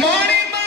मणिमा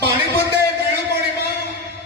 पानी पुंदे मिळू मणिमा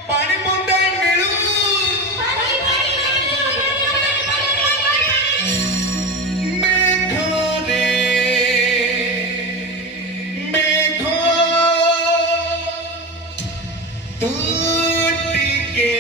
पानी पुंदे मिळू मेघरे मेघ तू टिके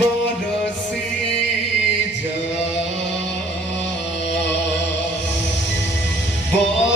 बरसी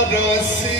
बरसी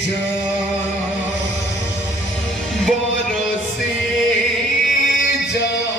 जा बरसी जा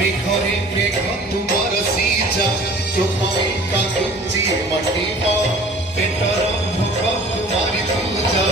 मेघरे मेघ तू बरसी जा तो पाई का तुझी मटी पा पेटर भूख तुम्हारी तू जा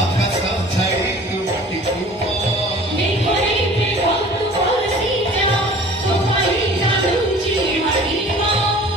आकाश छाई तू मटी तू मेघरे मेघ तू बरसी जा तो पाई का तुझी मटी पा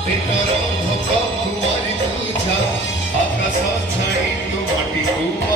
पेटर भूख तुम्हारी तू जा आकाश छाई तू मटी तू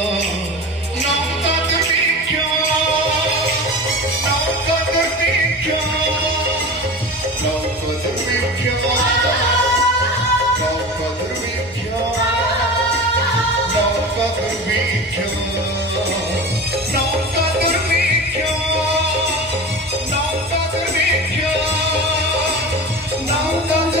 Now